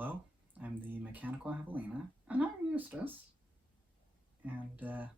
Hello, I'm the mechanical javelina, and I'm Eustace. And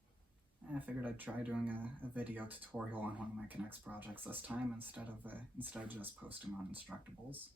I figured I'd try doing a video tutorial on one of my Connects projects this time instead of just posting on instructables.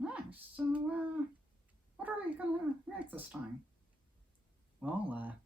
Nice. So, what are you gonna make this time? Well,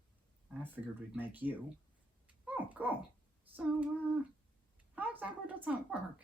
I figured we'd make you. Oh, cool. So, how exactly does that work?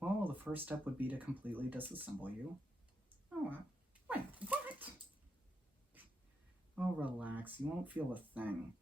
Well, the first step would be to completely disassemble you. Oh, wait, what? Oh, relax, you won't feel a thing.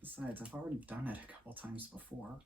Besides, I've already done it a couple times before.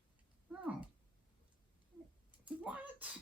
Oh. What?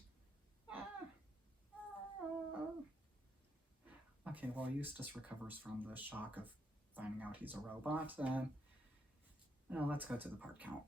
Okay, while Eustace recovers from the shock of finding out he's a robot, now let's go to the part count.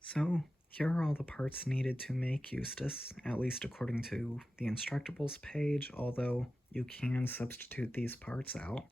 So, here are all the parts needed to make Eustace, at least according to the instructables page, although you can substitute these parts out.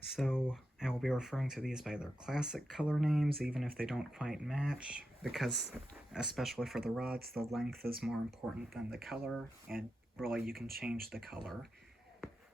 So I will be referring to these by their classic color names, even if they don't quite match, because especially for the rods, the length is more important than the color, and really you can change the color.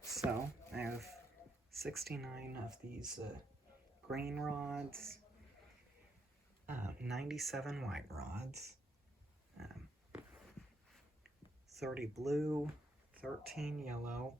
So I have 69 of these green rods, 97 white rods, 30 blue, 13 yellow,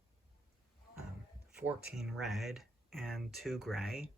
14 red, and 2 gray,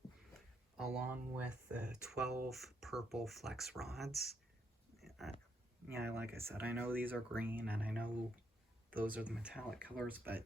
along with 12 purple flex rods. Yeah, like I said, I know these are green, and I know those are the metallic colors, but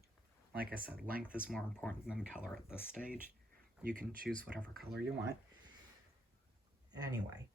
like I said, length is more important than color at this stage. You can choose whatever color you want. Anyway,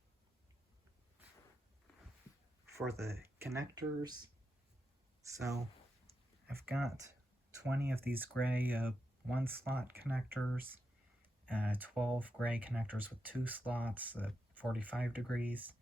for the connectors, so I've got 20 of these gray 1-slot connectors, 12 gray connectors with 2 slots, 45 degrees,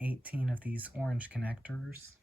18 of these orange connectors.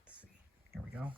Let's see, here we go.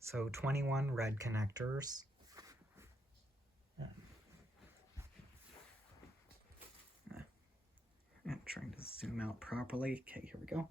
So 21 red connectors. I'm trying to zoom out properly. Okay, here we go.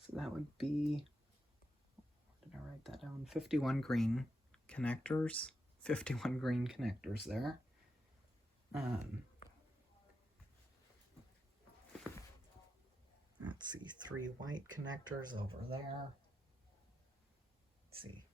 So that would be, did I write that down? 51 green connectors. 51 green connectors there. Let's see, 3 white connectors over there. Let's see,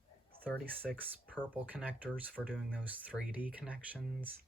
36 purple connectors for doing those 3D connections,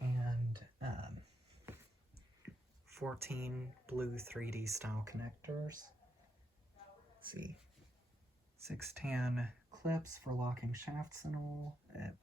and 14 blue 3D style connectors. Let's see, 6 tan clips for locking shafts and all.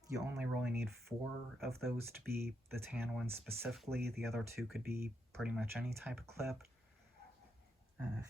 You only really need 4 of those to be the tan ones specifically. The other 2 could be pretty much any type of clip.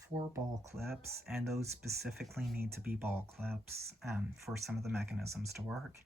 4 ball clips, and those specifically need to be ball clips for some of the mechanisms to work.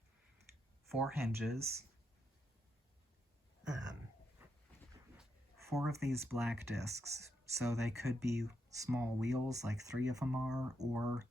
4 hinges. 4 of these black discs, so they could be small wheels, like 3 of them are, or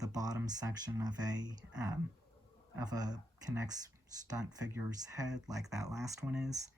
the bottom section of a Connects stunt figure's head, like that last one is.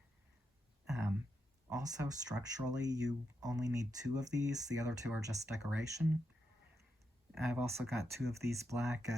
Also, structurally, you only need 2 of these. The other 2 are just decoration. I've also got 2 of these black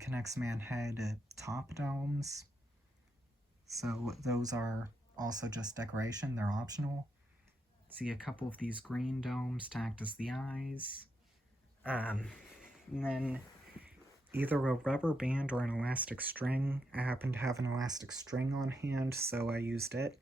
Connects Man head top domes. So those are also just decoration. They're optional. See a couple of these green domes to act as the eyes. And then either a rubber band or an elastic string. I happen to have an elastic string on hand, so I used it.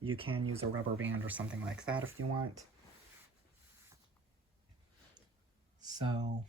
You can use a rubber band or something like that if you want. So,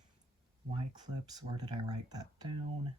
Y clips, where did I write that down?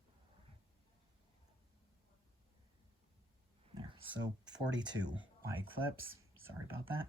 There, so 42 Y clips, sorry about that.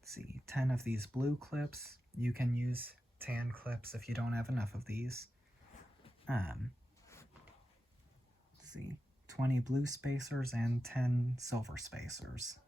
Let's see, 10 of these blue clips. You can use tan clips if you don't have enough of these. Let's see, 20 blue spacers and 10 silver spacers.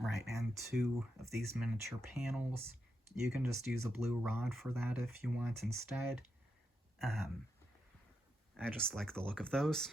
Right, and 2 of these miniature panels You can just use a blue rod for that if you want instead. I just like the look of those.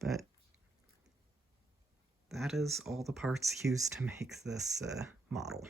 But that is all the parts used to make this model.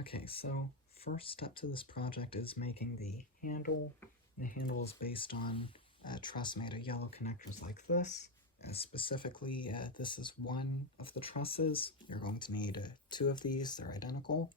Okay, so first step to this project is making the handle. The handle is based on a truss made of yellow connectors like this. Specifically, this is one of the trusses. You're going to need two of these, they're identical.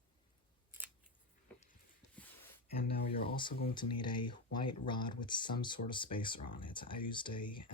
And now you're also going to need a white rod with some sort of spacer on it. I used a,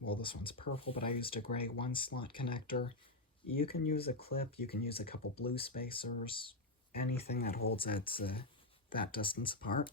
well, this one's purple, but I used a gray 1-slot connector. You can use a clip, you can use a couple blue spacers, anything that holds it that distance apart.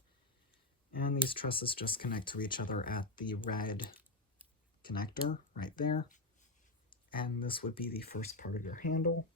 And these trusses just connect to each other at the red connector right there. And this would be the first part of your handle.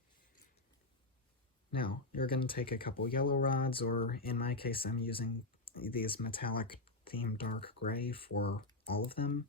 Now, you're going to take a couple yellow rods, or in my case, I'm using these metallic themed dark gray for all of them.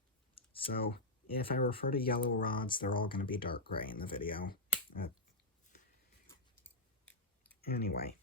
So if I refer to yellow rods, they're all going to be dark gray in the video. Anyway,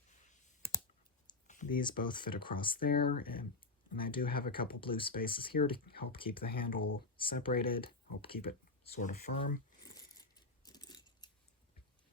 these both fit across there, and I do have a couple blue spaces here to help keep the handle separated, help keep it sort of firm.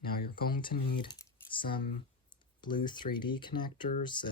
Now you're going to need some blue 3D connectors.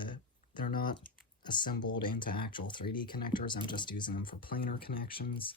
They're not assembled into actual 3D connectors, I'm just using them for planar connections.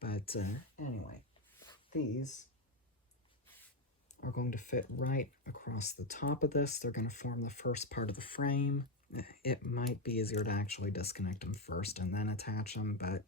But anyway, these are going to fit right across the top of this. They're going to form the first part of the frame. It might be easier to actually disconnect them first and then attach them, but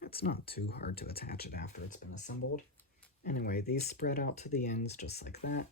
it's not too hard to attach it after it's been assembled. Anyway, these spread out to the ends just like that.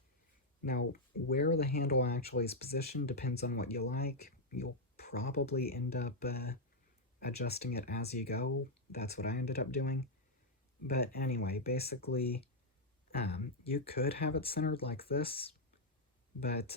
Now, where the handle actually is positioned depends on what you like. You'll probably end up adjusting it as you go. That's what I ended up doing. But anyway, basically, you could have it centered like this, but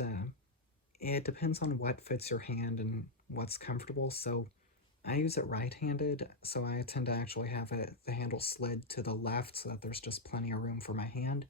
it depends on what fits your hand and what's comfortable. So I use it right-handed, so I tend to actually have the handle slid to the left so that there's just plenty of room for my hand.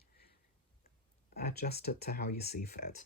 Adjust it to how you see fit.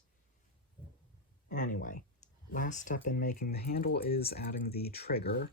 Anyway, last step in making the handle is adding the trigger.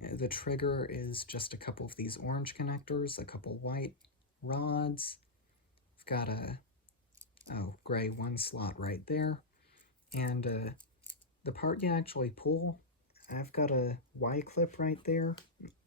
The trigger is just a couple of these orange connectors, a couple white rods. I've got a gray 1-slot right there. And the part you actually pull, I've got a Y clip right there,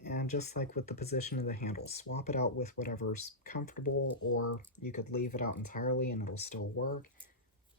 and just like with the position of the handle, swap it out with whatever's comfortable, or you could leave it out entirely and it'll still work.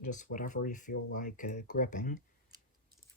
Just whatever you feel like gripping.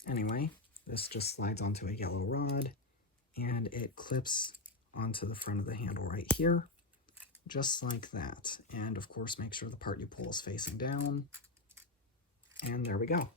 Anyway, this just slides onto a yellow rod, and it clips onto the front of the handle right here, just like that. And of course, make sure the part you pull is facing down. And there we go.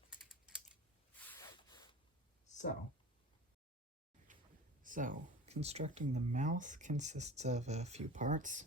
So, constructing the mouth consists of a few parts.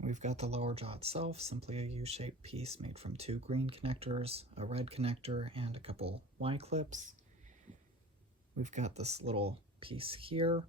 We've got the lower jaw itself, simply a U-shaped piece made from 2 green connectors, a red connector, and a couple Y-clips. We've got this little piece here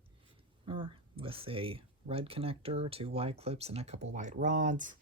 with a red connector, 2 Y-clips, and a couple white rods.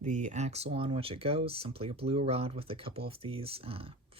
The axle on which it goes, simply a blue rod with a couple of these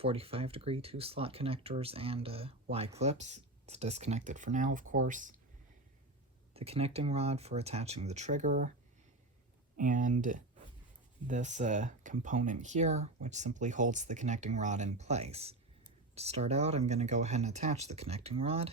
45-degree 2-slot connectors and Y-clips. It's disconnected for now, of course. The connecting rod for attaching the trigger, and this component here, which simply holds the connecting rod in place. To start out, I'm going to go ahead and attach the connecting rod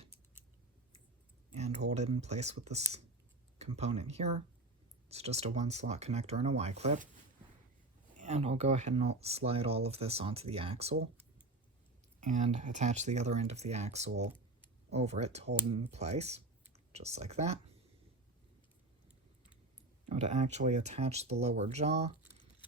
and hold it in place with this component here. It's just a 1-slot connector and a Y-clip. And I'll go ahead and I'll slide all of this onto the axle and attach the other end of the axle over it to hold it in place, just like that. Now to actually attach the lower jaw,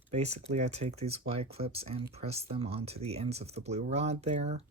basically I take these Y-clips and press them onto the ends of the blue rod there.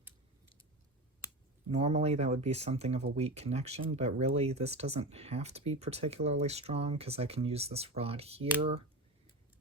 Normally that would be something of a weak connection, but really this doesn't have to be particularly strong because I can use this rod here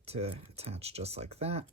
to attach just like that.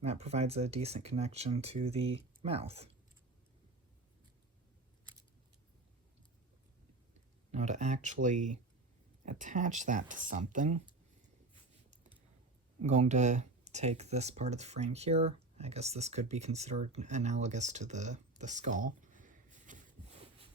And that provides a decent connection to the mouth. Now to actually attach that to something, I'm going to take this part of the frame here. I guess this could be considered analogous to the skull.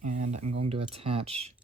And I'm going to attach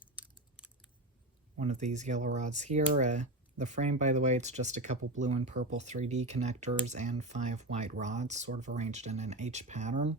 one of these yellow rods here. The frame, by the way, it's just a couple blue and purple 3D connectors and 5 white rods, sort of arranged in an H pattern.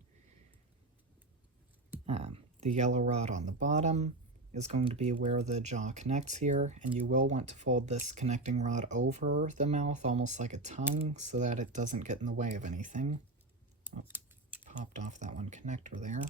The yellow rod on the bottom is going to be where the jaw connects here, and you will want to fold this connecting rod over the mouth, almost like a tongue, so that it doesn't get in the way of anything. Oh, popped off that one connector there.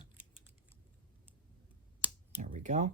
There we go.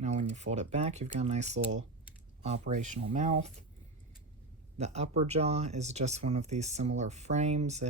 Now when you fold it back, you've got a nice little operational mouth. The upper jaw is just one of these similar frames.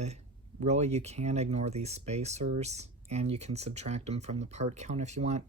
Really, you can ignore these spacers, and you can subtract them from the part count if you want.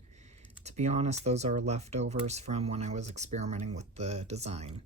To be honest, those are leftovers from when I was experimenting with the design.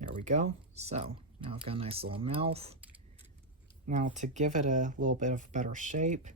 There we go. So now I've got a nice little mouth. Now to give it a little bit of better shape,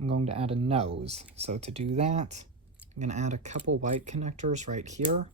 I'm going to add a nose. So to do that, I'm going to add a couple white connectors right here.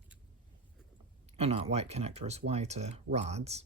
Oh, not white connectors, white rods,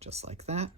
just like that.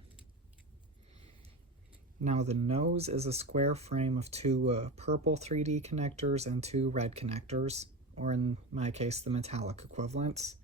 Now the nose is a square frame of 2 purple 3D connectors and 2 red connectors, or in my case the metallic equivalents,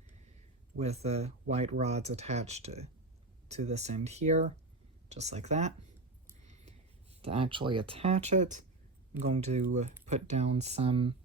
with white rods attached to this end here, just like that. To actually attach it, I'm going to put down some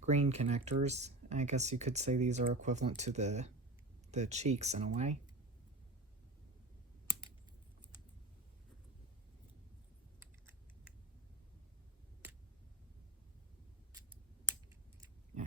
green connectors. I guess you could say these are equivalent to the cheeks in a way. Yeah.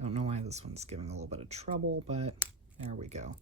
Don't know why this one's giving a little bit of trouble, but there we go.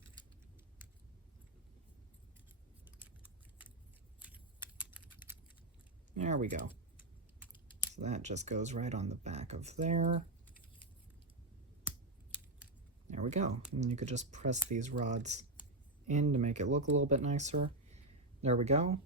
There we go. So that just goes right on the back of there. There we go. And you could just press these rods in to make it look a little bit nicer. There we go.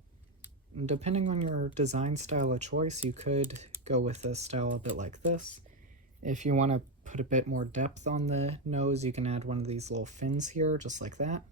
And depending on your design style of choice, you could go with a style a bit like this. If you want to put a bit more depth on the nose, you can add one of these little fins here, just like that.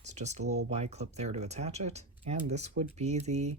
It's just a little Y-clip there to attach it. And this would be the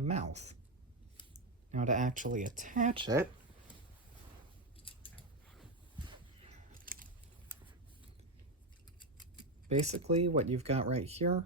mouth. Now to actually attach it, basically what you've got right here,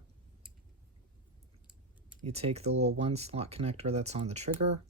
you take the little 1-slot connector that's on the trigger,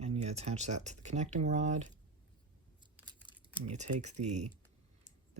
and you attach that to the connecting rod, and you take the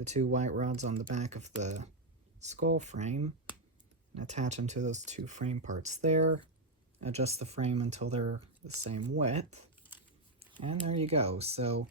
2 white rods on the back of the skull frame and attach them to those 2 frame parts there, adjust the frame until they're the same width, and there you go. So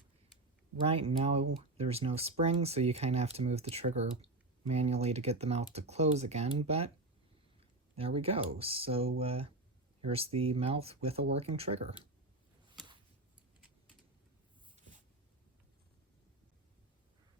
right now there's no spring, so you kind of have to move the trigger manually to get the mouth to close again, but there we go. So here's the mouth with a working trigger.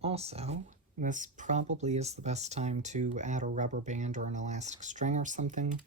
Also, this probably is the best time to add a rubber band or an elastic string or something.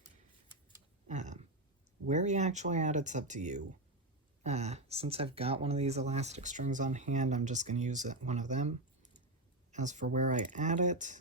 Where you actually add it's up to you. Since I've got one of these elastic strings on hand, I'm just going to use one of them. As for where I add it,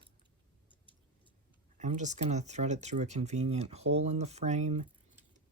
I'm just going to thread it through a convenient hole in the frame,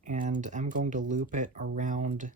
and I'm going to loop it around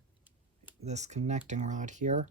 this connecting rod here,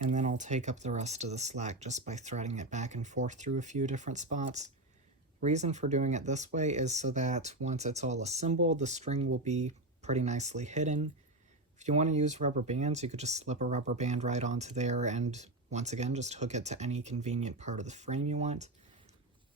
and then I'll take up the rest of the slack just by threading it back and forth through a few different spots. Reason for doing it this way is so that once it's all assembled, the string will be pretty nicely hidden. If you want to use rubber bands, you could just slip a rubber band right onto there and once again just hook it to any convenient part of the frame you want.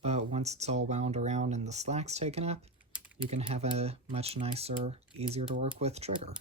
But once it's all wound around and the slack's taken up, you can have a much nicer, easier to work with trigger.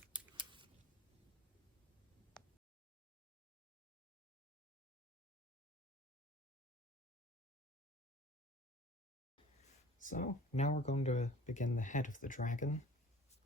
So now we're going to begin the head of the dragon.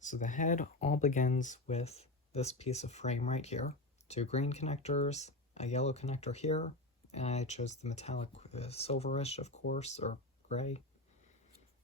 So the head all begins with this piece of frame right here, 2 green connectors, a yellow connector here, and I chose the metallic silverish, of course, or gray,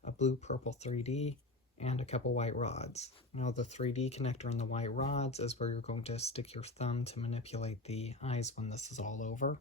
a blue-purple 3D, and a couple white rods. Now the 3D connector and the white rods is where you're going to stick your thumb to manipulate the eyes when this is all over.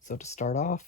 So to start off,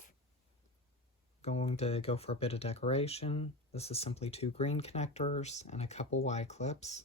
going to go for a bit of decoration. This is simply 2 green connectors and a couple Y clips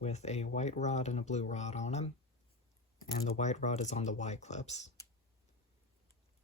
with a white rod and a blue rod on them, and the white rod is on the Y clips.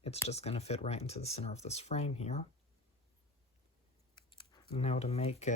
It's just going to fit right into the center of this frame here. Now to make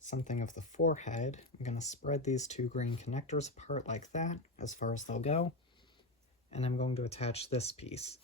something of the forehead, I'm going to spread these 2 green connectors apart like that, as far as they'll go, and I'm going to attach this piece.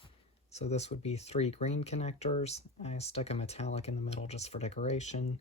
So this would be 3 green connectors. I stuck a metallic in the middle just for decoration,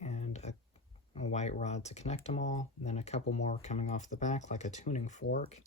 and a white rod to connect them all, and then a couple more coming off the back like a tuning fork.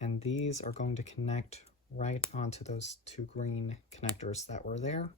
And these are going to connect right onto those 2 green connectors that were there,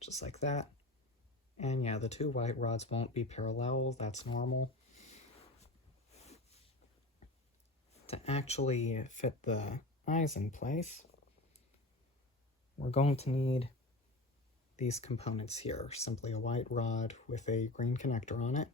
just like that. And yeah, the 2 white rods won't be parallel, that's normal. To actually fit the eyes in place, we're going to need these components here, simply a white rod with a green connector on it.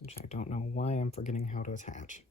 Which I don't know why I'm forgetting how to attach.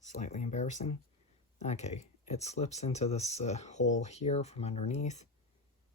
Slightly embarrassing. Okay, it slips into this hole here from underneath,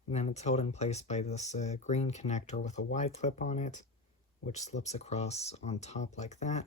and then it's held in place by this green connector with a Y clip on it, which slips across on top like that.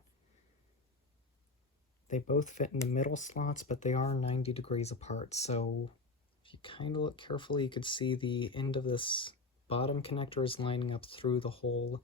They both fit in the middle slots, but they are 90 degrees apart, so if you kind of look carefully, you could see the end of this bottom connector is lining up through the hole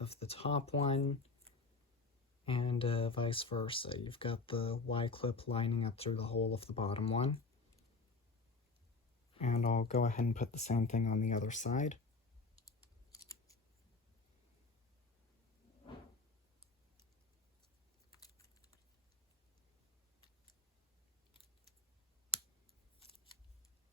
of the top one, and vice versa. You've got the Y clip lining up through the hole of the bottom one. And I'll go ahead and put the same thing on the other side.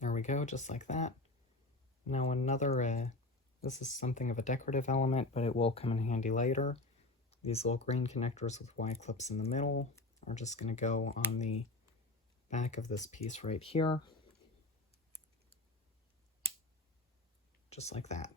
There we go, just like that. Now another, this is something of a decorative element, but it will come in handy later. These little green connectors with Y clips in the middle are just going to go on the back of this piece right here. Just like that.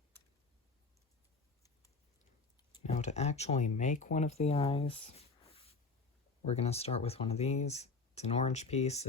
Now to actually make one of the eyes, we're going to start with one of these. It's an orange piece.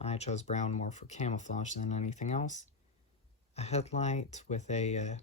I chose brown more for camouflage than anything else. A headlight with the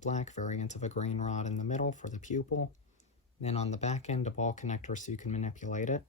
black variant of a green rod in the middle for the pupil. Then on the back end, a ball connector so you can manipulate it.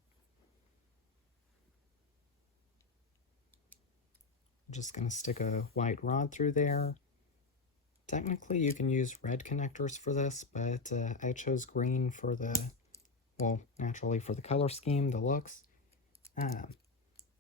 I'm just going to stick a white rod through there. Technically, you can use red connectors for this, but I chose green for the, well, naturally for the color scheme, the looks.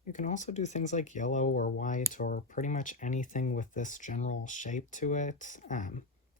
You can also do things like yellow or white or pretty much anything with this general shape to it,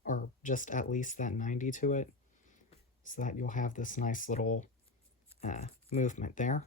or just at least that 90 to it, so that you'll have this nice little movement there.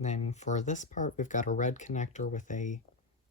Then for this part, we've got a red connector with a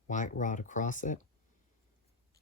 white rod across it,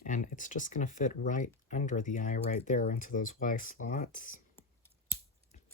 and it's just going to fit right under the eye right there into those Y slots.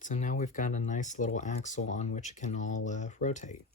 So now we've got a nice little axle on which it can all rotate.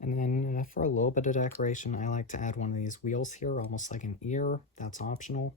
And then for a little bit of decoration, I like to add one of these wheels here, almost like an ear. That's optional.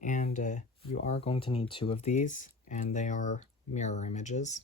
And you are going to need 2 of these, and they are mirror images.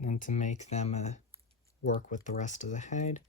And to make them work with the rest of the head,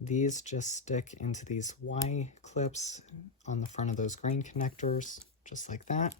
these just stick into these Y clips on the front of those green connectors, just like that.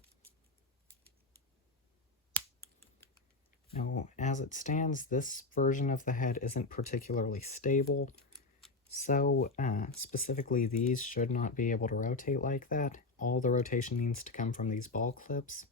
Now, as it stands, this version of the head isn't particularly stable, so specifically these should not be able to rotate like that. All the rotation needs to come from these ball clips.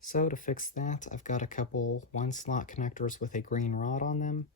So to fix that, I've got a couple 1-slot connectors with a green rod on them,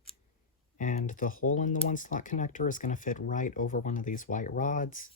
and the hole in the 1-slot connector is going to fit right over one of these white rods,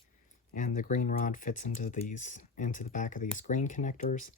and the green rod fits into the back of these green connectors.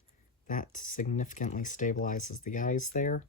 That significantly stabilizes the eyes there.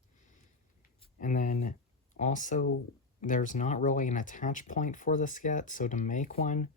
And then also, there's not really an attach point for this yet, so to make one,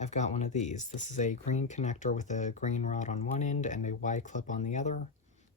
I've got one of these. This is a green connector with a green rod on one end and a Y clip on the other,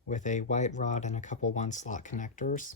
with a white rod and a couple 1-slot connectors.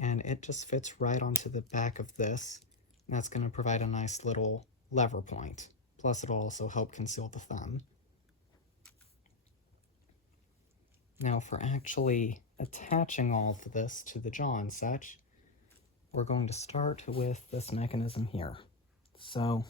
And it just fits right onto the back of this. And that's going to provide a nice little lever point. Plus it'll also help conceal the thumb. Now for actually attaching all of this to the jaw and such, we're going to start with this mechanism here. So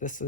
this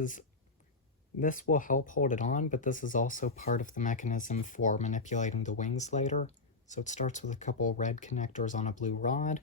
will help hold it on, but this is also part of the mechanism for manipulating the wings later. So it starts with a couple red connectors on a blue rod,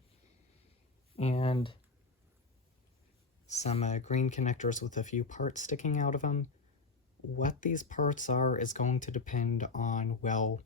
and some green connectors with a few parts sticking out of them. What these parts are is going to depend on, well,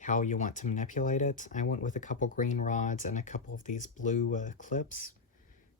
how you want to manipulate it. I went with a couple green rods and a couple of these blue clips,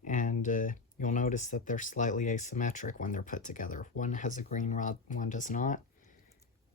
and you'll notice that they're slightly asymmetric when they're put together. One has a green rod, one does not.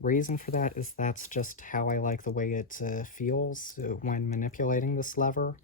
Reason for that is that's just how I like the way it feels when manipulating this lever.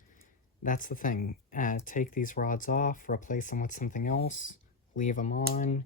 That's the thing. Take these rods off, replace them with something else, leave them on.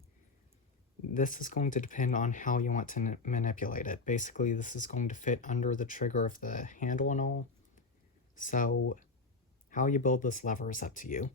This is going to depend on how you want to manipulate it. Basically, this is going to fit under the trigger of the handle and all. So how you build this lever is up to you.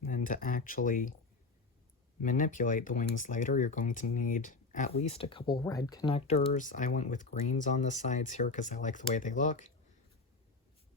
Then to actually manipulate the wings later, you're going to need at least a couple red connectors. I went with greens on the sides here because I like the way they look,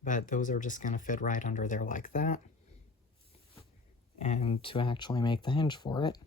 but those are just going to fit right under there like that. And to actually make the hinge for it,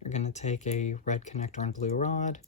you're going to take a red connector and blue rod,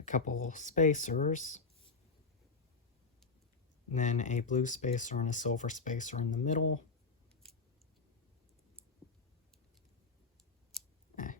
a couple spacers, and then a blue spacer and a silver spacer in the middle.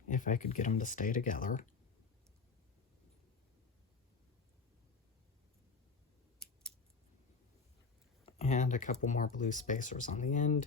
If I could get them to stay together. And a couple more blue spacers on the end,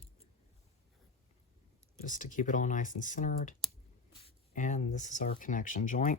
just to keep it all nice and centered. And this is our connection joint.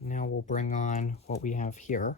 Now we'll bring on what we have here.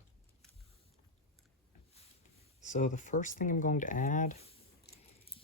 So the first thing I'm going to add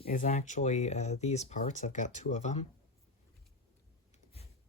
is actually these parts. I've got two of them.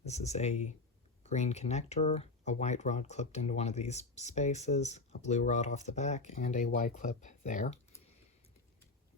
This is a green connector, a white rod clipped into one of these spaces, a blue rod off the back, and a Y clip there.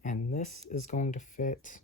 And this is going to fit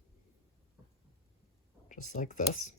just like this.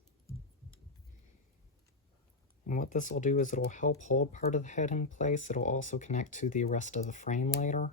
And what this will do is it'll help hold part of the head in place. It'll also connect to the rest of the frame later.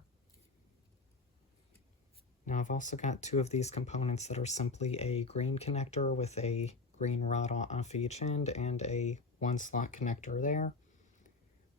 Now I've also got two of these components that are simply a green connector with a green rod off each end and a 1-slot connector there.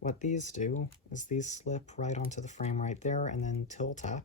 What these do is these slip right onto the frame right there and then tilt up.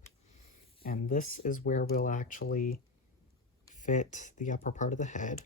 And this is where we'll actually fit the upper part of the head.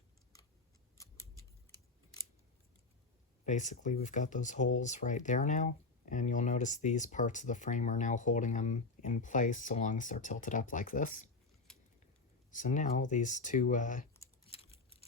Basically, we've got those holes right there now, and you'll notice these parts of the frame are now holding them in place so long as they're tilted up like this. So now these two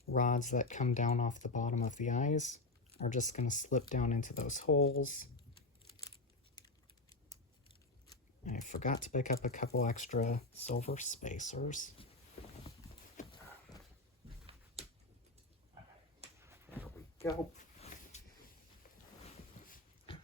rods that come down off the bottom of the eyes are just going to slip down into those holes. I forgot to pick up a couple extra silver spacers. There we go.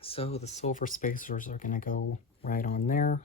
So the silver spacers are going to go right on there,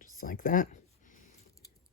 just like that.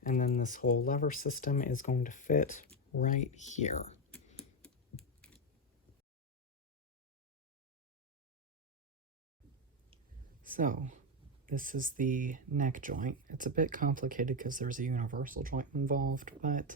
And then this whole lever system is going to fit right here. So this is the neck joint. It's a bit complicated because there's a universal joint involved, but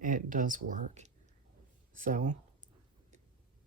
it does work. So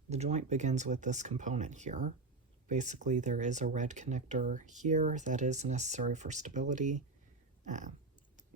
the joint begins with this component here. Basically, there is a red connector here that is necessary for stability,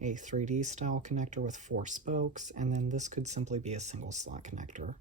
a 3D style connector with 4 spokes, and then this could simply be a single slot connector.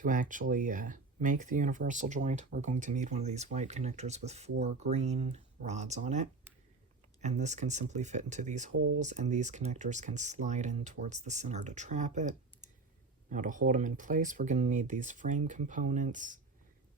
To actually make the universal joint, we're going to need one of these white connectors with 4 green rods on it. And this can simply fit into these holes, and these connectors can slide in towards the center to trap it. Now to hold them in place, we're going to need these frame components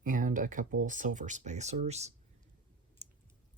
and a couple silver spacers.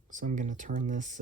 So I'm going to turn this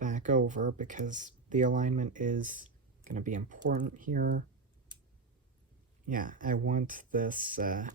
back over because the alignment is going to be important here. Yeah, I want this, I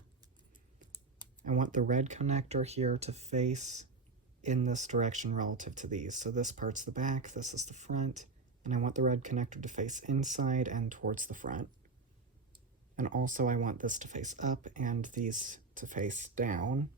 want the red connector here to face in this direction relative to these. So this part's the back, this is the front, and I want the red connector to face inside and towards the front. And also I want this to face up and these to face down.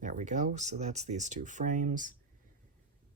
There we go, so that's these 2 frames.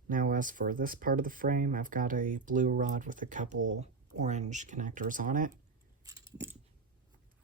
Now as for this part of the frame, I've got a blue rod with a couple orange connectors on it.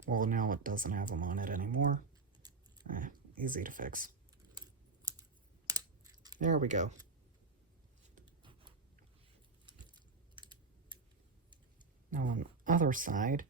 Well, now it doesn't have them on it anymore. Easy to fix. There we go. Now on the other side,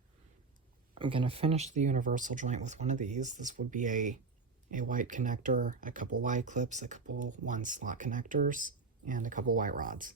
I'm going to finish the universal joint with one of these. This would be a white connector, a couple Y clips, a couple 1-slot connectors, and a couple white rods.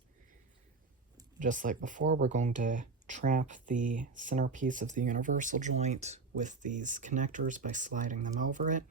Just like before, we're going to trap the centerpiece of the universal joint with these connectors by sliding them over it.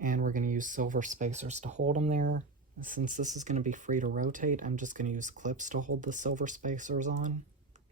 And we're going to use silver spacers to hold them there. Since this is going to be free to rotate, I'm just going to use clips to hold the silver spacers on,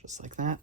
just like that.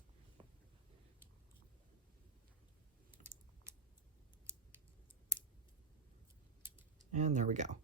And there we go.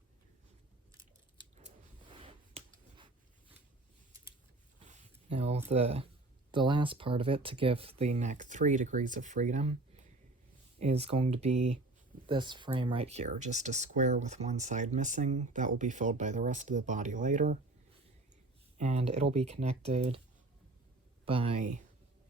Now the last part of it, to give the neck 3 degrees of freedom, is going to be this frame right here, just a square with one side missing. That will be filled by the rest of the body later. And it'll be connected by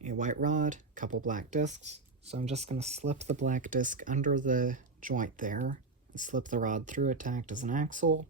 a white rod, a couple black discs. So I'm just going to slip the black disc under the joint there, and slip the rod through it to act as an axle,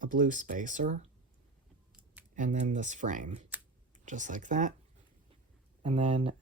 a blue spacer, and then this frame, just like that. And then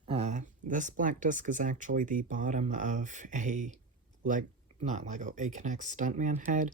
this black disc is actually the bottom of a a Connect Stuntman head.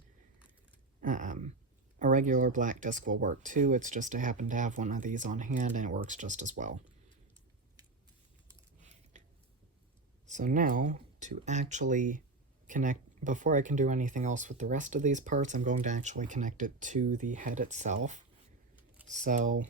A regular black disc will work too, it's just I happen to have one of these on hand and it works just as well. So now, to actually connect, before I can do anything else with the rest of these parts, I'm going to actually connect it to the head itself. So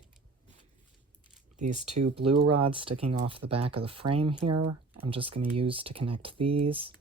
these 2 blue rods sticking off the back of the frame here, I'm just going to use to connect these.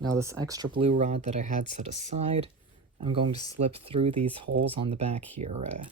Now this extra blue rod that I had set aside, I'm going to slip through these holes on the back here.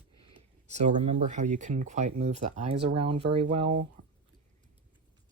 So remember how you couldn't quite move the eyes around very well?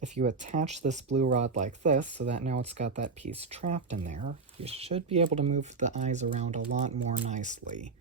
If you attach this blue rod like this, so that now it's got that piece trapped in there, you should be able to move the eyes around a lot more nicely.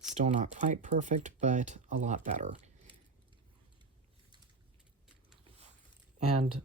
Still not quite perfect, but a lot better. And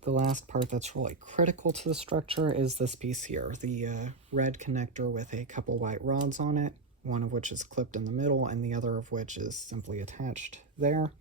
the last part that's really critical to the structure is this piece here, the red connector with a couple white rods on it, one of which is clipped in the middle and the other of which is simply attached there.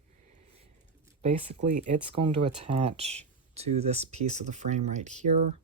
Basically, it's going to attach to this piece of the frame right here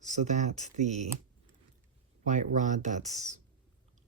so that the white rod that's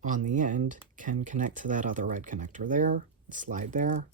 on the end can connect to that other red connector there, slide there,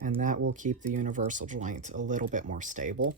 and that will keep the universal joint a little bit more stable.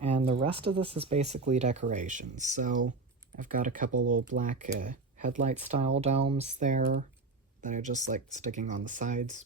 And the rest of this is basically decoration. So I've got a couple little black headlight style domes there that I just like sticking on the sides.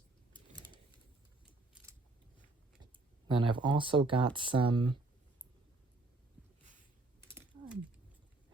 Then I've also got some...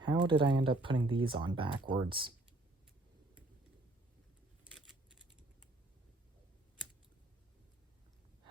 How did I end up putting these on backwards?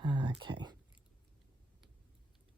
Okay.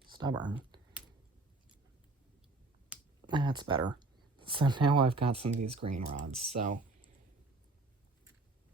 Stubborn. That's better. So now I've got some of these green rods. So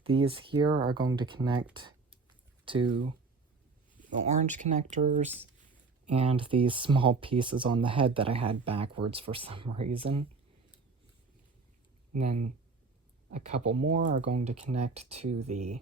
these here are going to connect to the orange connectors and these small pieces on the head that I had backwards for some reason. And then a couple more are going to connect to the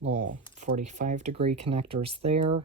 little 45-degree connectors there,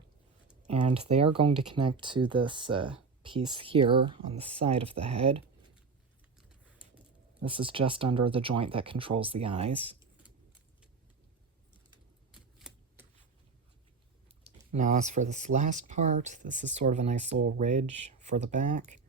and they are going to connect to this piece here on the side of the head. This is just under the joint that controls the eyes. Now as for this last part, this is sort of a nice little ridge for the back.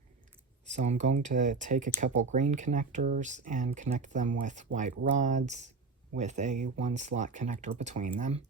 So I'm going to take a couple green connectors and connect them with white rods with a 1-slot connector between them.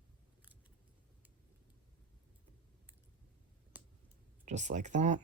Just like that.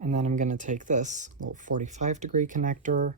And then I'm going to take this little 45-degree connector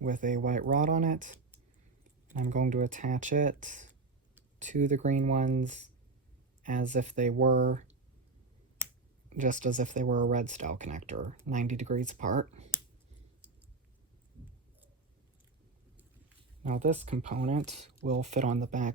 with a white rod on it, and I'm going to attach it to the green ones as if they were, just as if they were a red style connector, 90 degrees apart. Now this component will fit on the back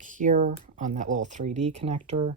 here on that little 3D connector,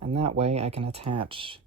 and that way I can attach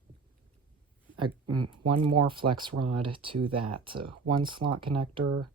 one more flex rod to that 1-slot connector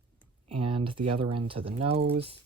and the other end to the nose.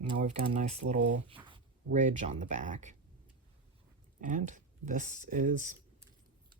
Now we've got a nice little ridge on the back. And this is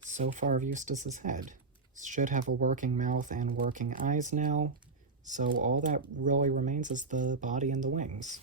so far of Eustace's head. Should have a working mouth and working eyes now, so all that really remains is the body and the wings.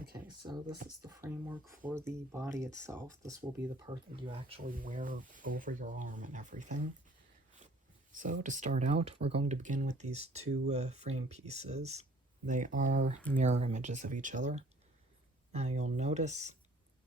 Okay, so this is the framework for the body itself. This will be the part that you actually wear over your arm and everything. So to start out, we're going to begin with these two frame pieces. They are mirror images of each other. You'll notice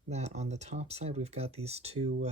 that on the top side we've got these two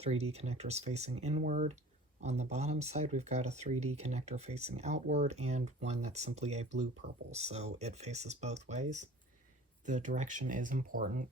3D connectors facing inward. On the bottom side we've got a 3D connector facing outward and one that's simply a blue-purple, so it faces both ways. The direction is important,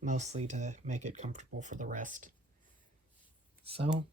mostly to make it comfortable for the rest. So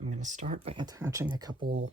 I'm going to start by attaching a couple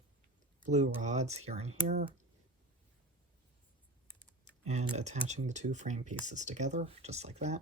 blue rods here and here, and attaching the two frame pieces together, just like that.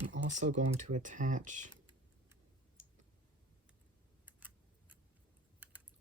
I'm also going to attach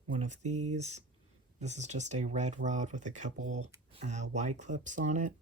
one of these. This is just a red rod with a couple Y-clips on it,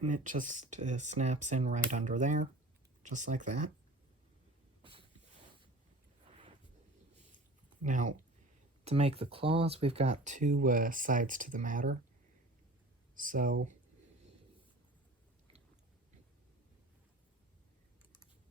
and it just snaps in right under there, just like that. Now, to make the claws, we've got two sides to the matter. So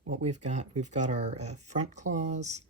what we've got our front claws,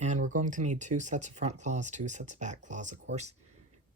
and we're going to need 2 sets of front claws, 2 sets of back claws, of course.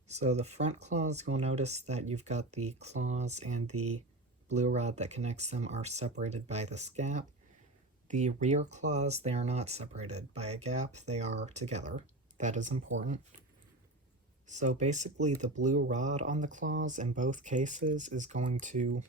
So the front claws, you'll notice that you've got the claws and the blue rod that connects them are separated by this gap. The rear claws, they are not separated by a gap, they are together. That is important. So basically the blue rod on the claws in both cases is going to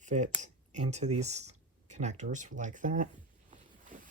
fit into these connectors like that.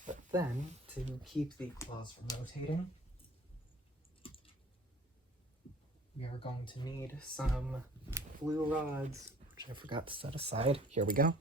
But then, to keep the claws from rotating, we are going to need some blue rods, which I forgot to set aside. Here we go.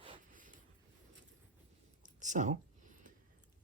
So,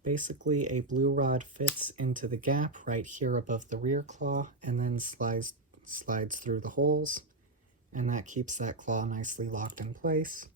basically a blue rod fits into the gap right here above the rear claw and then slides through the holes, and that keeps that claw nicely locked in place.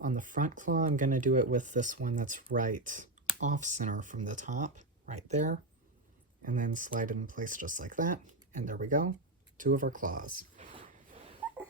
On the front claw, I'm going to do it with this one that's right off center from the top, right there, and then slide it in place just like that, and there we go, 2 of our claws.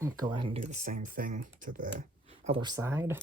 I'll go ahead and do the same thing to the other side.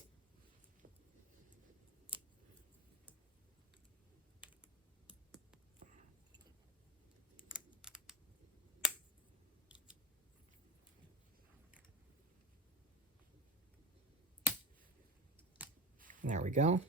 There we go.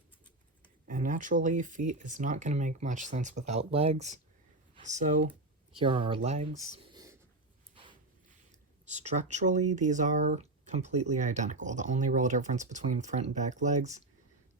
And naturally, feet is not going to make much sense without legs. So here are our legs. Structurally, these are completely identical. The only real difference between front and back legs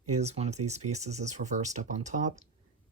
is one of these pieces is reversed up on top.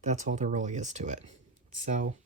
That's all there really is to it. So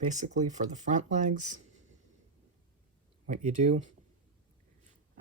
basically for the front legs, what you do,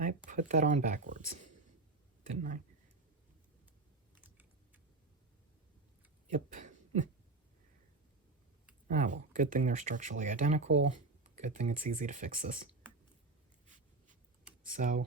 I put that on backwards, didn't I? Yep. Ah, well, good thing they're structurally identical. Good thing it's easy to fix this. So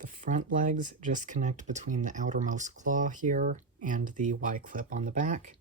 the front legs just connect between the outermost claw here and the Y-clip on the back.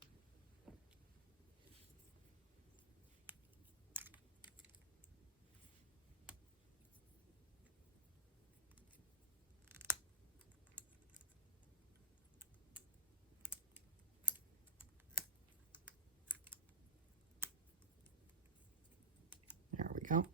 There we go.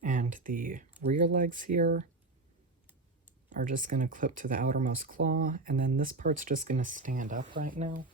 And the rear legs here are just going to clip to the outermost claw, and then this part's just going to stand up right now.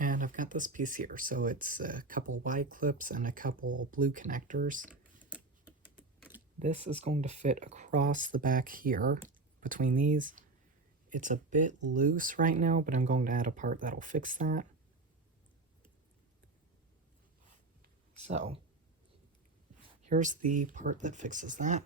And I've got this piece here, so it's a couple Y clips and a couple blue connectors. This is going to fit across the back here between these. It's a bit loose right now, but I'm going to add a part that'll fix that. So here's the part that fixes that.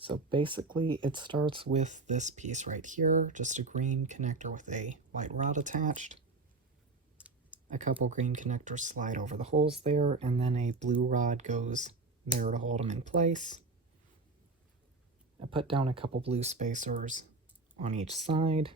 So basically it starts with this piece right here, just a green connector with a white rod attached. A couple green connectors slide over the holes there, and then a blue rod goes there to hold them in place. I put down a couple blue spacers on each side.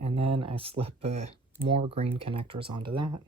And then I slip more green connectors onto that.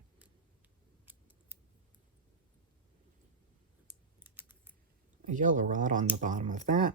A yellow rod on the bottom of that.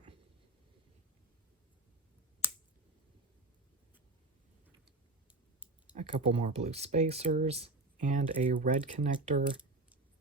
A couple more blue spacers, and a red connector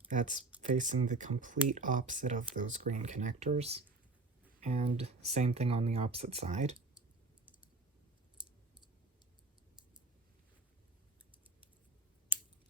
that's facing the complete opposite of those green connectors. And same thing on the opposite side.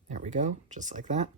There we go, just like that.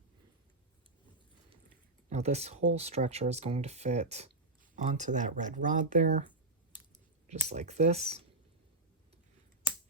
Now this whole structure is going to fit onto that red rod there, just like this.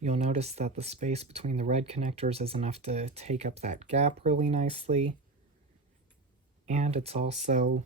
You'll notice that the space between the red connectors is enough to take up that gap really nicely. And it also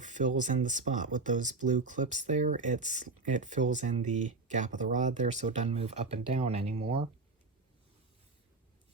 fills in the spot with those blue clips there. It fills in the gap of the rod there, so it doesn't move up and down anymore.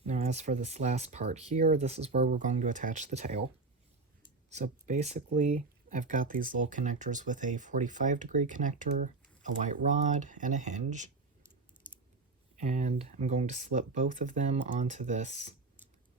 Now as for this last part here, this is where we're going to attach the tail. So basically, I've got these little connectors with a 45-degree connector, a white rod, and a hinge. And I'm going to slip both of them onto this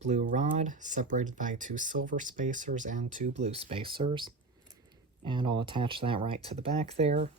blue rod, separated by 2 silver spacers and 2 blue spacers. And I'll attach that right to the back there.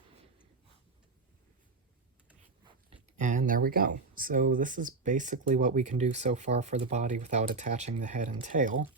And there we go. So this is basically what we can do so far for the body without attaching the head and tail.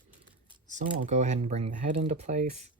So I'll go ahead and bring the head into place.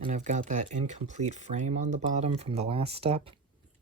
And I've got that incomplete frame on the bottom from the last step.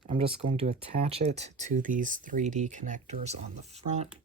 I'm just going to attach it to these 3D connectors on the front.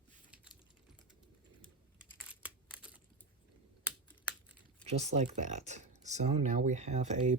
Just like that. So now we have a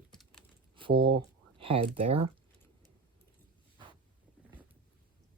full head there.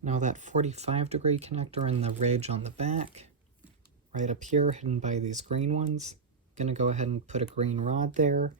Now that 45-degree connector and the ridge on the back, right up here, hidden by these green ones, gonna go ahead and put a green rod there,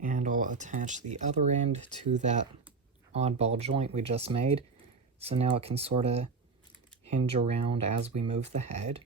and I'll attach the other end to that oddball joint we just made. So now it can sort of hinge around as we move the head.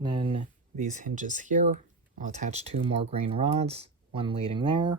Then these hinges here, I'll attach 2 more green rods, one leading there,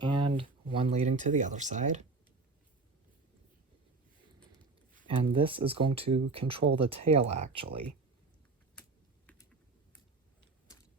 and one leading to the other side. And this is going to control the tail, actually.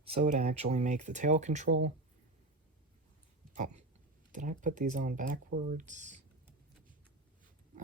So to actually make the tail control... Oh, did I put these on backwards?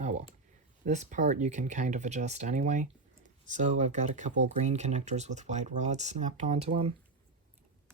Oh well. This part you can kind of adjust anyway. So I've got a couple green connectors with white rods snapped onto them.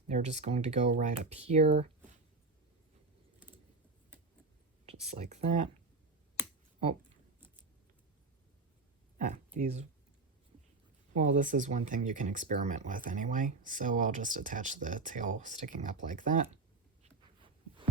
They're just going to go right up here. Just like that. Oh. These Well, this is one thing you can experiment with anyway, so I'll just attach the tail sticking up like that.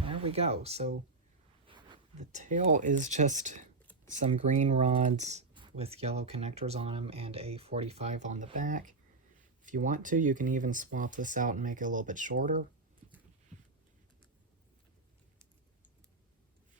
There we go. So the tail is just some green rods with yellow connectors on them and a 45 on the back. If you want to, you can even swap this out and make it a little bit shorter.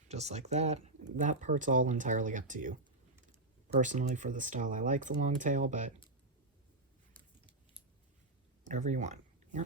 Just like that. That part's all entirely up to you. Personally, for the style, I like the long tail, but whatever you want. Yeah.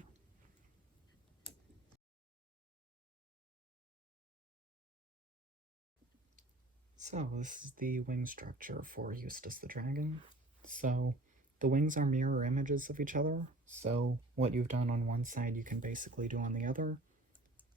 So this is the wing structure for Eustace the dragon. So the wings are mirror images of each other. So what you've done on one side, you can basically do on the other.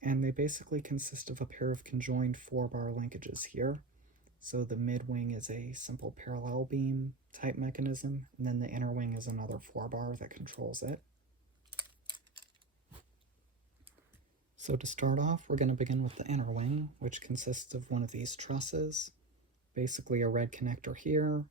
And they basically consist of a pair of conjoined 4-bar linkages here. So the mid wing is a simple parallel beam type mechanism, and then the inner wing is another 4-bar that controls it. So to start off, we're going to begin with the inner wing, which consists of one of these trusses, basically a red connector here,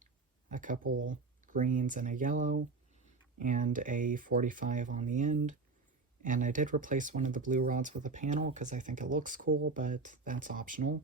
a couple greens and a yellow, and a 45 on the end. And I did replace one of the blue rods with a panel because I think it looks cool, but that's optional.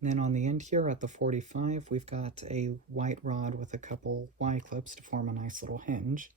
And then on the end here at the 45, we've got a white rod with a couple Y-clips to form a nice little hinge.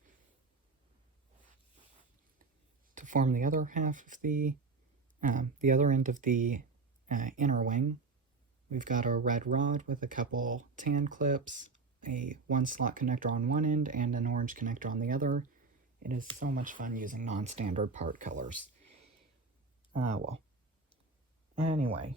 To form the other half of the other end of the inner wing, we've got a red rod with a couple tan clips, a 1-slot connector on one end, and an orange connector on the other. It is so much fun using non-standard part colors. Well, anyway,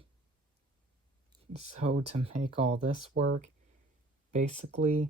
so to make all this work, basically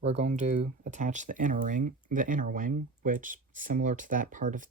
we're going to attach the inner wing, which similar to that part of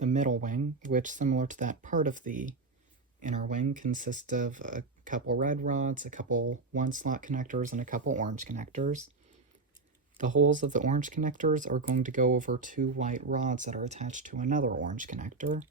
the middle wing, which similar to that part of the inner wing consists of a couple red rods, a couple 1-slot connectors, and a couple orange connectors. The holes of the orange connectors are going to go over 2 white rods that are attached to another orange connector.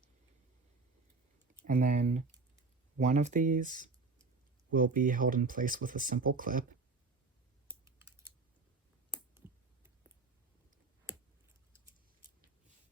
And then one of these will be held in place with a simple clip.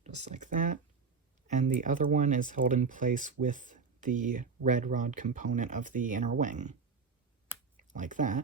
Just like that. And the other one is held in place with the red rod component of the inner wing. Like that.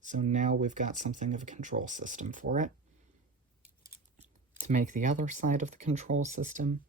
So now we've got something of a control system for it. To make the other side of the control system,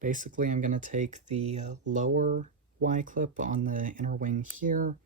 basically I'm going to take the lower Y-clip on the inner wing here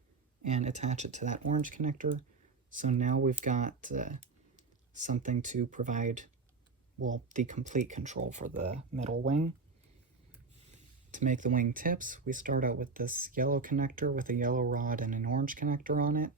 and attach it to that orange connector. So now we've got something to provide, well, the complete control for the middle wing. To make the wing tips, we start out with this yellow connector with a yellow rod and an orange connector on it.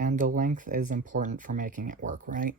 And the length is important for making it work, right?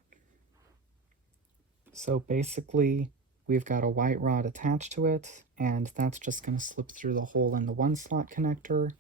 So basically, we've got a white rod attached to it, and that's just going to slip through the hole in the 1-slot connector.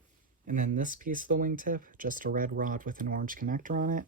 And then this piece of the wingtip, just a red rod with an orange connector on it,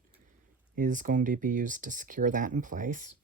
is going to be used to secure that in place.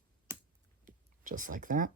Just like that.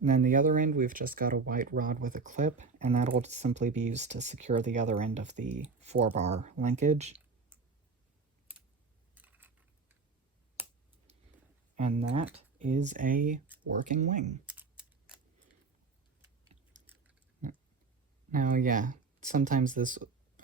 And then the other end, we've just got a white rod with a clip, and that'll simply be used to secure the other end of the 4-bar linkage. And that is a working wing. Now, yeah, sometimes this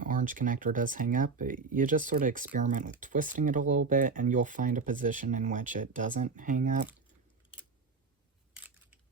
orange connector does hang up, but you just sort of experiment with twisting it a little bit, and you'll find a position in which it doesn't hang up.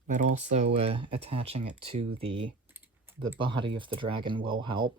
But also attaching it to the body of the dragon will help.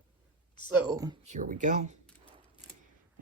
So here we go.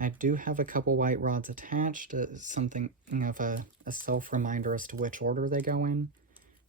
I do have a couple white rods attached, something of a self-reminder as to which order they go in.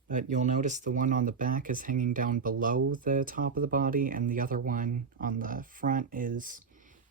But you'll notice the one on the back is hanging down below the top of the body, and the other one on the front is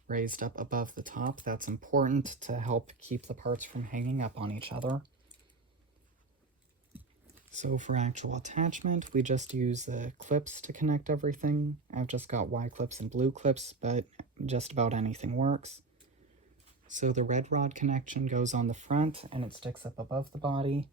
raised up above the top. That's important to help keep the parts from hanging up on each other. So for actual attachment, we just use the clips to connect everything. I've just got Y clips and blue clips, but just about anything works. So the red rod connection goes on the front, and it sticks up above the body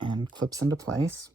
and clips into place.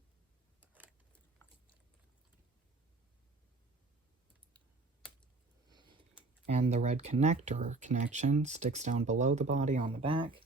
And the red connector connection sticks down below the body on the back,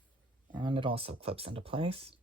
and it also clips into place.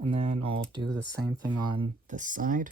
And then I'll do the same thing on this side.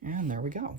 And there we go.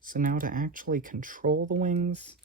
So now to actually control the wings,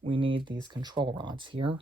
we need these control rods here.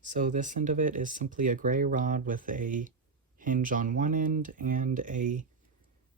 So this end of it is simply a gray rod with a hinge on one end and a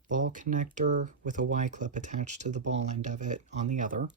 ball connector with a Y-clip attached to the ball end of it on the other.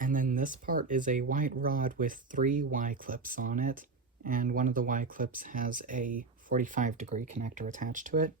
And then this part is a white rod with 3 Y-clips on it, and one of the Y-clips has a 45-degree connector attached to it.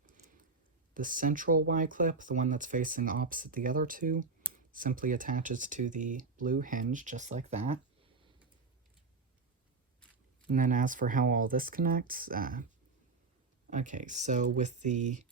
The central Y-clip, the one that's facing opposite the other two, simply attaches to the blue hinge, just like that. And then as for how all this connects, okay, so with the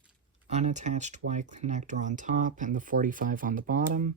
unattached Y connector on top and the 45 on the bottom,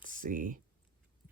let's see,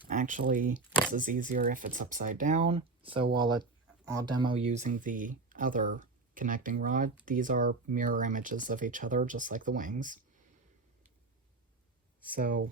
actually this is easier if it's upside down, so I'll demo using the other connecting rod. These are mirror images of each other, just like the wings. So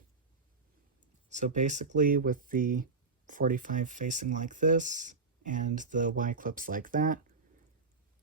basically with the 45 facing like this and the Y-clips like that,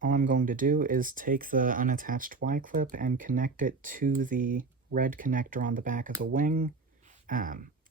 all I'm going to do is take the unattached Y-clip and connect it to the red connector on the back of the wing,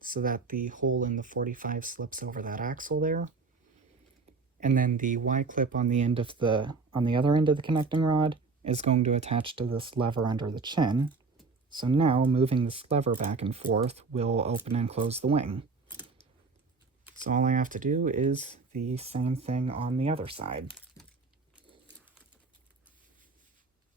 so that the hole in the 45 slips over that axle there. And then the Y-clip on the other end of the connecting rod is going to attach to this lever under the chin. So now, moving this lever back and forth will open and close the wing. So all I have to do is the same thing on the other side.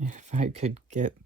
If I could get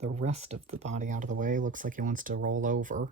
the rest of the body out of the way, looks like he wants to roll over.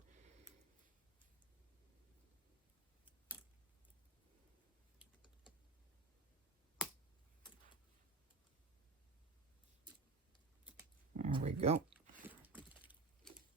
There we go.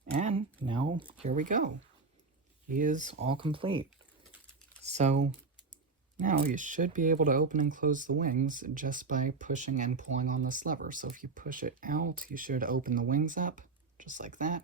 And now, here we go. He is all complete. So now you should be able to open and close the wings just by pushing and pulling on this lever. So if you push it out, you should open the wings up, just like that.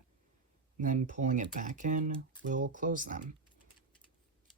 And then pulling it back in will close them.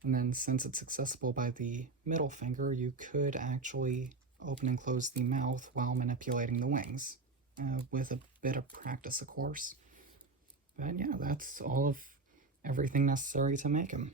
And then since it's accessible by the middle finger, you could actually open and close the mouth while manipulating the wings, with a bit of practice, of course. But yeah, that's all of everything necessary to make them.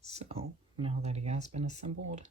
So, now that he has been assembled,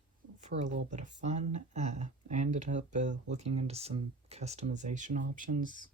for a little bit of fun, I ended up looking into some customization options.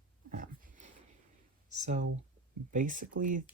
So, basically,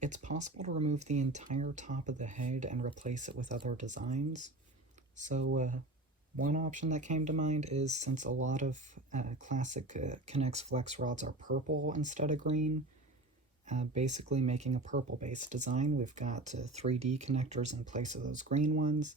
it's possible to remove the entire top of the head and replace it with other designs. So, one option that came to mind is, since a lot of classic K'NEX Flex rods are purple instead of green, basically making a purple-based design. We've got 3D connectors in place of those green ones,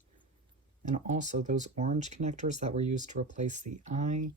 and also those orange connectors that were used to replace the eye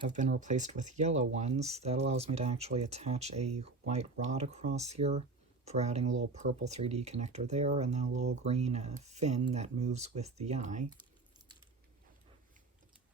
have been replaced with yellow ones. That allows me to actually attach a white rod across here for adding a little purple 3D connector there, and then a little green fin that moves with the eye.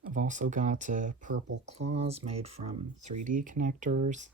I've also got purple claws made from 3D connectors,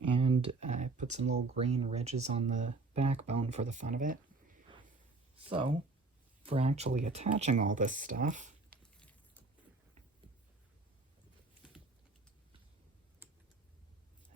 and I put some little green ridges on the backbone for the fun of it. So, for actually attaching all this stuff,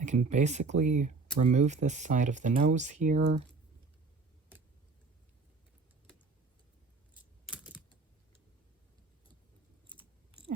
I can basically remove this side of the nose here,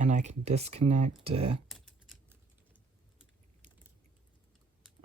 and I can disconnect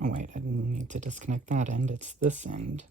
oh wait, I didn't need to disconnect that end, it's this end.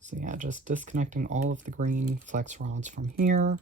So yeah, just disconnecting all of the green flex rods from here,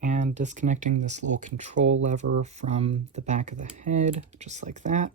and disconnecting this little control lever from the back of the head, just like that.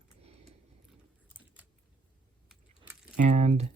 And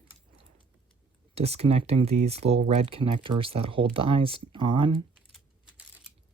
disconnecting these little red connectors that hold the eyes on.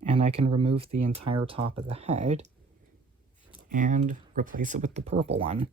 And I can remove the entire top of the head and replace it with the purple one.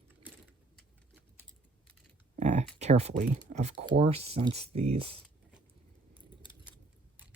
Carefully, of course, since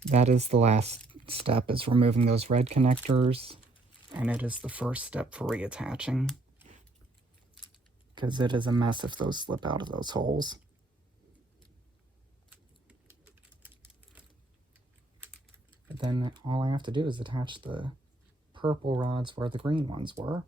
that is the last step, is removing those red connectors, and it is the first step for reattaching, because it is a mess if those slip out of those holes. But then all I have to do is attach the purple rods where the green ones were.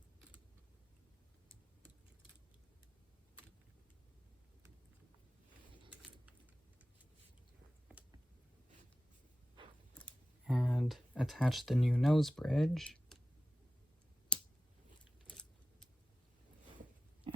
And attach the new nose bridge.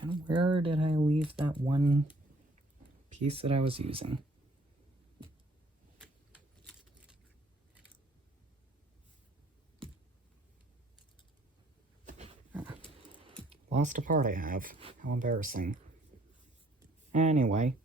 And where did I leave that one piece that I was using? Lost a part I have. How embarrassing. Anyway,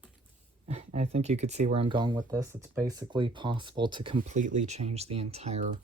I think you could see where I'm going with this. It's basically possible to completely change the entire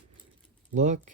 look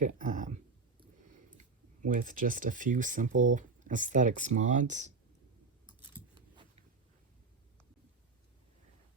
with just a few simple aesthetics mods.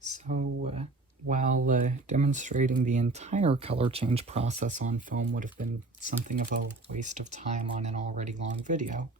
So while demonstrating the entire color change process on film would have been something of a waste of time on an already long video,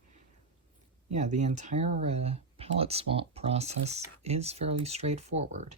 yeah, the entire palette swap process is fairly straightforward.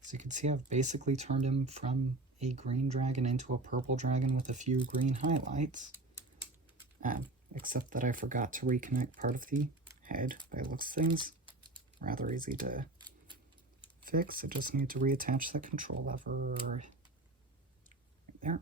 So you can see I've basically turned him from a green dragon into a purple dragon with a few green highlights. Except that I forgot to reconnect part of the head by looks of things. Rather easy to fix. I just need to reattach the control lever right there.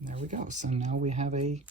And there we go. So now we have a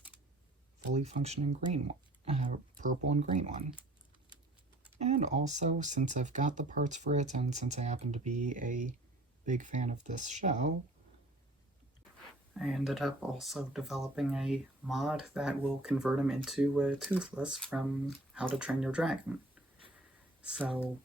fully functioning green one, purple and green one. And also, since I've got the parts for it, and since I happen to be a big fan of this show, I ended up also developing a mod that will convert him into Toothless from How to Train Your Dragon. So,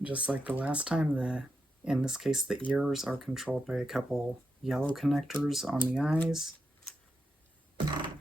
just like the last time, in this case the ears are controlled by a couple yellow connectors on the eyes.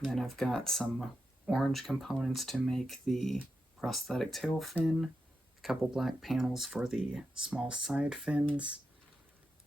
Then I've got some orange components to make the prosthetic tail fin, a couple black panels for the small side fins,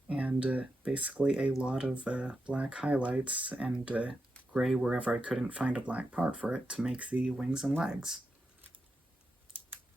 and basically a lot of black highlights and gray wherever I couldn't find a black part for it to make the wings and legs.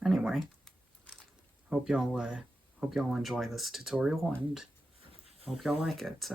Anyway, hope y'all enjoy this tutorial and hope y'all like it.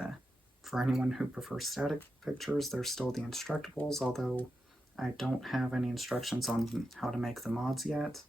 For anyone who prefers static pictures, there's still the instructables, although I don't have any instructions on how to make the mods yet.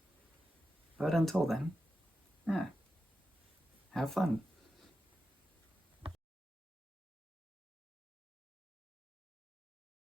But until then, have fun.